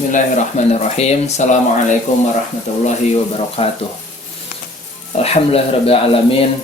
Bismillahirrahmanirrahim. Assalamualaikum warahmatullahi wabarakatuh. Alhamdulillahirabbil alamin.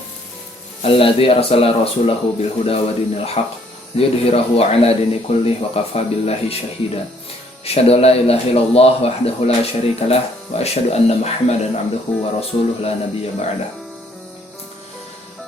Alladzi arsala rasulahu bil huda wa dinil haqq liyudhhirahu 'ala dini kullihi wa kafa billahi syahida. Asyhadu an la ilaha illallah wahdahu la syarikalah wa asyhadu anna Muhammadan 'abduhu wa rasuluhu la nabiyya ba'dah.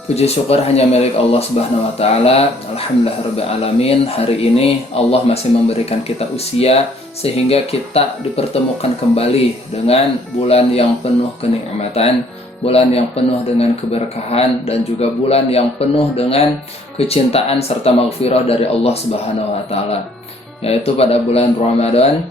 Puji syukur hanya milik Allah Subhanahu wa taala. Alhamdulillahirabbil alamin. Hari ini Allah masih memberikan kita usia sehingga kita dipertemukan kembali dengan bulan yang penuh kenikmatan, bulan yang penuh dengan keberkahan, dan juga bulan yang penuh dengan kecintaan serta maghfirah dari Allah Subhanahu wa taala, yaitu pada bulan Ramadan.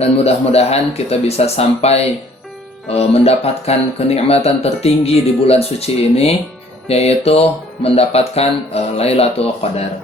Dan mudah-mudahan kita bisa sampai mendapatkan kenikmatan tertinggi di bulan suci ini, yaitu mendapatkan Lailatul Qadar.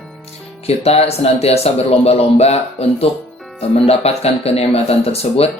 Kita senantiasa berlomba-lomba untuk mendapatkan kenikmatan tersebut,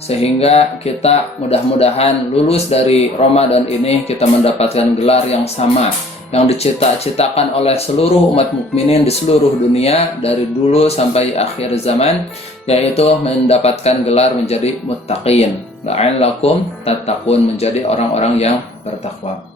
sehingga kita mudah-mudahan lulus dari Ramadan ini kita mendapatkan gelar yang sama yang dicita-citakan oleh seluruh umat mukminin di seluruh dunia dari dulu sampai akhir zaman, yaitu mendapatkan gelar menjadi muttaqin, la'allakum tattaqun, menjadi orang-orang yang bertakwa.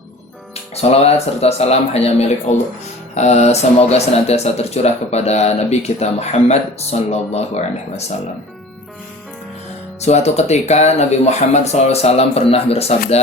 Salawat serta salam hanya milik Allah. Semoga senantiasa tercurah kepada Nabi kita Muhammad sallallahu alaihi wasallam. Suatu ketika Nabi Muhammad sallallahu alaihi wasallam pernah bersabda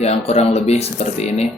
yang kurang lebih seperti ini: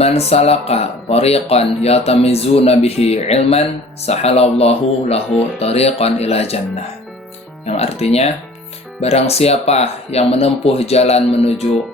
Man salaka tariqan yatamizuna bihi ilman sahalallahu lahu tariqan ila jannah. Yang artinya, barang siapa yang menempuh jalan menuju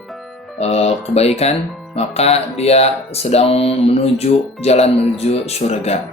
kebaikan, maka dia sedang menuju jalan menuju surga.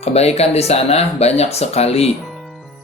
Kebaikan di sana banyak sekali.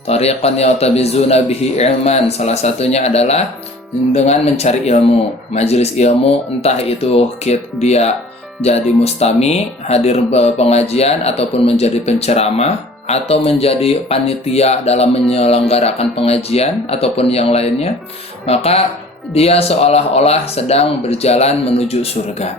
Tariqan yatamizuna bihi ilman, salah satunya adalah dengan mencari ilmu, majelis ilmu, entah itu dia jadi mustami, hadir pengajian, ataupun menjadi penceramah, atau menjadi panitia dalam menyelenggarakan pengajian, ataupun yang lainnya, maka dia seolah-olah sedang berjalan menuju surga.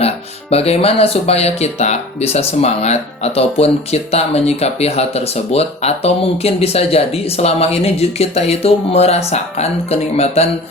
Nah, bagaimana supaya kita bisa semangat ataupun kita menyikapi hal tersebut, atau mungkin bisa jadi selama ini kita itu merasakan kenikmatan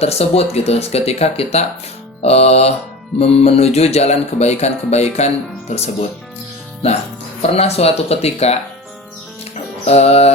tersebut gitu ketika kita menuju jalan kebaikan-kebaikan tersebut. Nah, pernah suatu ketika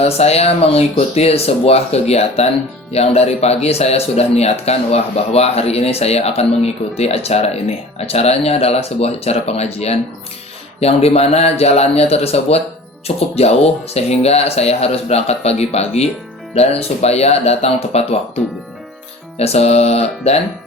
saya mengikuti sebuah kegiatan yang dari pagi saya sudah niatkan bahwa hari ini saya akan mengikuti acara ini. Acaranya adalah sebuah acara pengajian yang dimana jalannya tersebut cukup jauh sehingga saya harus berangkat pagi-pagi dan supaya datang tepat waktu. Dan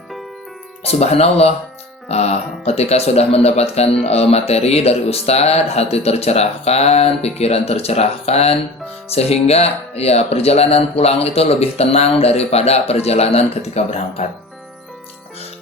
subhanallah, ketika sudah mendapatkan materi dari Ustadz, hati tercerahkan, pikiran tercerahkan, sehingga ya perjalanan pulang itu lebih tenang daripada perjalanan ketika berangkat.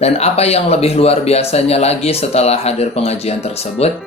Dan apa yang lebih luar biasanya lagi setelah hadir pengajian tersebut,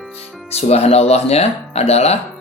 subhanallahnya adalah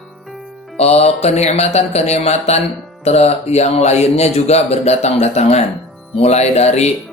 kenikmatan-kenikmatan yang lainnya juga berdatang-datangan, mulai dari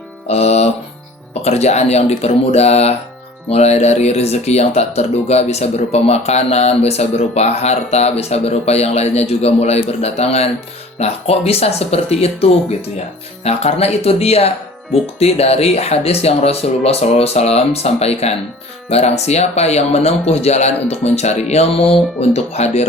pekerjaan yang dipermudah, mulai dari rezeki yang tak terduga, bisa berupa makanan, bisa berupa harta, bisa berupa yang lainnya juga mulai berdatangan. Nah, kok bisa seperti itu gitu ya? Nah, karena itu dia bukti dari hadis yang Rasulullah SAW sampaikan. Barang siapa yang menempuh jalan untuk mencari ilmu, untuk hadir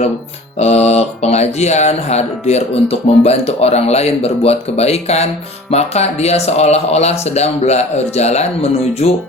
pengajian, hadir untuk membantu orang lain berbuat kebaikan, maka dia seolah-olah sedang berjalan menuju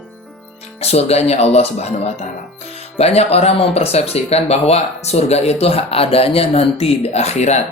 surganya Allah Subhanahu wa taala. Banyak orang mempersepsikan bahwa surga itu adanya nanti di akhirat.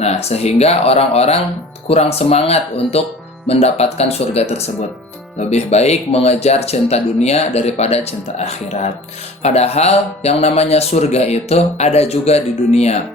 Nah, sehingga orang-orang kurang semangat untuk mendapatkan surga tersebut. Lebih baik mengejar cinta dunia daripada cinta akhirat. Padahal yang namanya surga itu ada juga di dunia.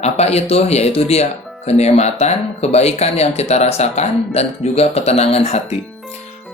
Apa itu? Yaitu dia kenikmatan, kebaikan yang kita rasakan, dan juga ketenangan hati.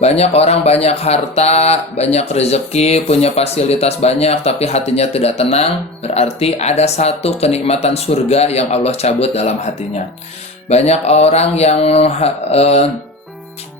Banyak orang banyak harta, banyak rezeki, punya fasilitas banyak, tapi hatinya tidak tenang. Berarti ada satu kenikmatan surga yang Allah cabut dalam hatinya. Banyak orang yang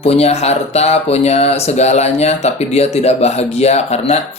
punya harta, punya segalanya, tapi dia tidak bahagia karena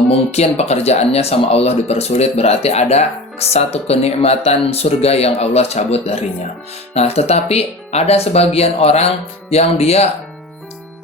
mungkin pekerjaannya sama Allah dipersulit, berarti ada satu kenikmatan surga yang Allah cabut darinya. Nah, tetapi ada sebagian orang yang dia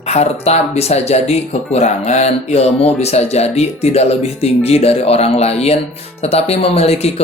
harta bisa jadi kekurangan, ilmu bisa jadi tidak lebih tinggi dari orang lain, tetapi memiliki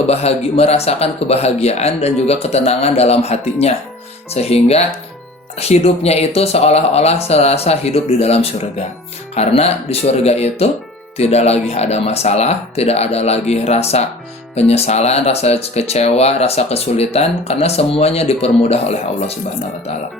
merasakan kebahagiaan dan juga ketenangan dalam hatinya, sehingga hidupnya itu seolah-olah serasa hidup di dalam surga. Karena di surga itu tidak lagi ada masalah, tidak ada lagi rasa penyesalan, rasa kecewa, rasa kesulitan, karena semuanya dipermudah oleh Allah Subhanahu wa taala.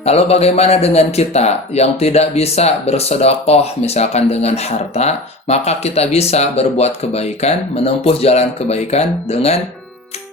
Lalu bagaimana dengan kita yang tidak bisa bersedekah misalkan dengan harta, maka kita bisa berbuat kebaikan, menempuh jalan kebaikan dengan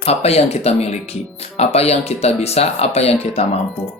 apa yang kita miliki, apa yang kita bisa, apa yang kita mampu.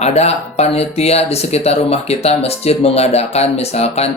Ada panitia di sekitar rumah kita, masjid mengadakan misalkan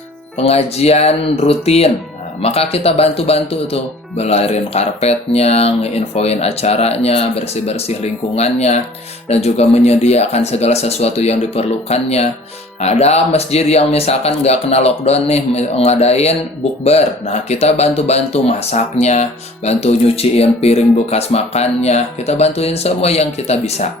pengajian rutin, nah, maka kita bantu-bantu tuh, belarin karpetnya, ngeinfoin acaranya, bersih-bersih lingkungannya, dan juga menyediakan segala sesuatu yang diperlukannya. Ada masjid yang misalkan nggak kena lockdown nih, ngadain bukber, nah kita bantu-bantu masaknya, bantu nyuciin piring bekas makannya, kita bantuin semua yang kita bisa.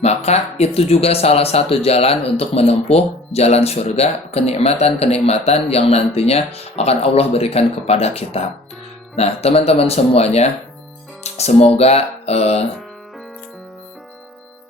Maka itu juga salah satu jalan untuk menempuh jalan surga, kenikmatan-kenikmatan yang nantinya akan Allah berikan kepada kita. Nah, teman-teman semuanya, semoga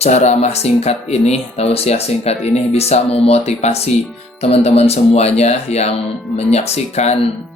ceramah singkat ini, tausiah singkat ini bisa memotivasi teman-teman semuanya yang menyaksikan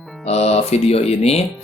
video ini,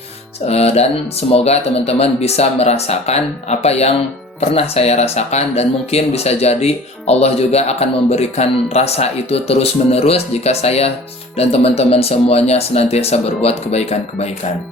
dan semoga teman-teman bisa merasakan apa yang pernah saya rasakan, dan mungkin bisa jadi Allah juga akan memberikan rasa itu terus-menerus jika saya dan teman-teman semuanya senantiasa berbuat kebaikan-kebaikan.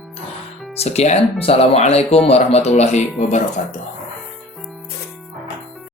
Sekian, Assalamualaikum warahmatullahi wabarakatuh.